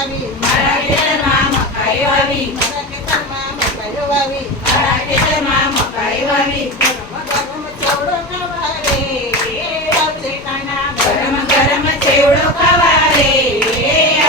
વાવી, મારા ખેતરમાં મકાઈ વાવી, મારા ખેતરમાં મકાઈઓ વાવી, મારા ખેતરમાં મકાઈ વાવી. ગરમ ગરમ ચેવડો ખાવા રે, આવજે કાના. ગરમ ગરમ ચેવડો ખાવા રે,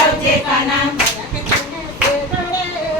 આવજે કાના. મારા ખેતરને શેઢળે રે,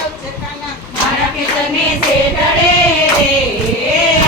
આવજે કાના. મારા ખેતરને શેઢળે રે,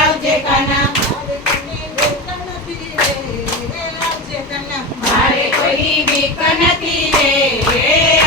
આવજે કાના. મારે કોઈની બીક નથી રે, આવજે કાના. મારે કોઈ બીક નથી રે,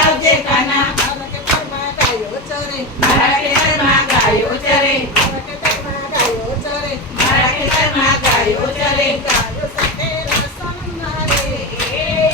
આવજે કાના. મારા ખેતરમાં ગાયો ચરે, મારા ખેતરમાં ગાયો ચરે, મારા ખેતરમાં ગાયો ચરે, મારા ખેતરમાં ગાયો ચરે. ગાયો સાથે રસ મારે,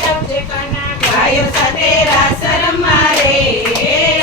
આવજે કાના. ગાયો સાથે રાસ રમવા રે,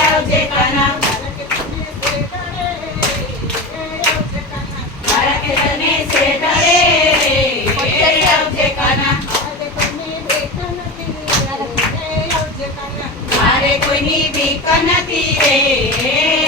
આવજે કાના. મારા ખેતરને શેઢળે રે, આવજે કાના. મારા ખેતરને શેઢળે રે, આવજે કાના. મારે કોઈની બીક નથી રે,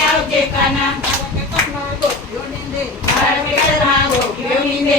આવજે કાના. મારા ખેતરમાં ગોપીઓ નીંદે, મારા ખેતરમાં ગોપીઓ નીંદે,